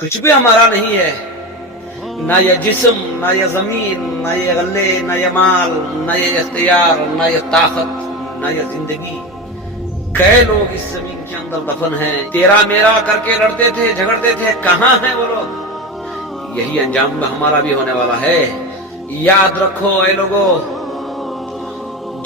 کچھ بھی ہمارا نہیں ہے، نہ یہ جسم، نہ یہ زمین، نہ یہ غلے، نہ یہ مال، نہ یہ اختیار، نہ یہ طاقت، نہ یہ زندگی۔ کئی لوگ اس زمین کے اندر دفن ہیں، تیرا میرا کر کے لڑتے تھے، جھگڑتے تھے، کہاں ہیں وہ لوگ؟ یہی انجام میں ہمارا بھی ہونے والا ہے۔ یاد رکھو اے لوگو،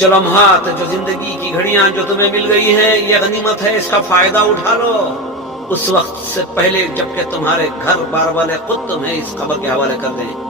جو لمحات، جو زندگی کی گھڑیاں جو تمہیں مل گئی ہیں، یہ غنیمت ہے، اس کا فائدہ اٹھا لو۔ اس وقت سے پہلے جبکہ تمہارے گھر بار والے خود تمہیں اس قبر کے حوالے کر دیں۔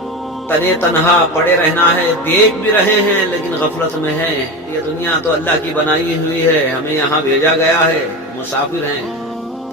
تنے تنہا پڑے رہنا ہے، دیکھ بھی رہے ہیں لیکن غفلت میں ہیں۔ یہ دنیا تو اللہ کی بنائی ہوئی ہے، ہمیں یہاں بھیجا گیا ہے، مسافر ہیں۔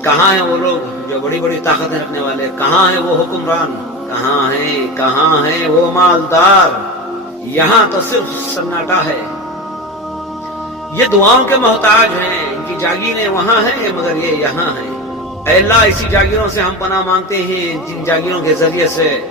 کہاں ہیں وہ لوگ جو بڑی بڑی طاقتیں رکھنے والے؟ کہاں ہیں وہ حکمران؟ کہاں ہیں وہ مالدار؟ یہاں تو صرف سناٹا ہے۔ یہ دعاؤں کے محتاج ہیں، ان کی جاگیریں وہاں ہیں مگر یہ یہاں ہیں۔ اے اللہ، ایسی جاگیروں سے ہم پناہ مانگتے ہیں جن جاگیروں کے ذریعے سے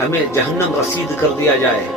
ہمیں جہنم رسید کر دیا جائے۔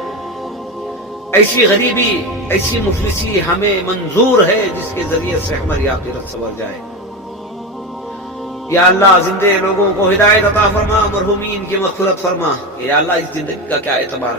ایسی غریبی، ایسی مفلسی ہمیں منظور ہے جس کے ذریعے سے ہماری آخرت سنور جائے۔ یا اللہ، زندے لوگوں کو ہدایت عطا فرما، مرحومین کی مغفرت فرما۔ یا اللہ، اس زندگی کا کیا اعتبار؟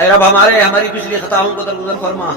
اے رب، ہماری پچھلی خطاؤں کو درگزر فرما،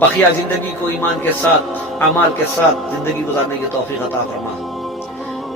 بقیہ زندگی کو ایمان کے ساتھ، اعمال کے ساتھ زندگی گزارنے کی توفیق عطا فرما۔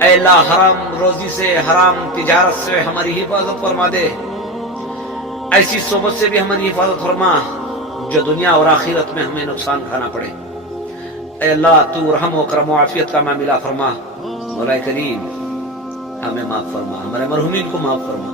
اے اللہ، حرام روزی سے، حرام تجارت سے ہماری حفاظت فرما دے، ایسی صحبت سے بھی ہماری حفاظت فرما جو دنیا اور آخرت میں ہمیں نقصان کھانا پڑے۔ اے اللہ، تو رحم و کرم و عافیت کا معاملہ فرما۔ مولا کریم، ہمیں معاف فرما، ہمارے مرحومین کو معاف فرما۔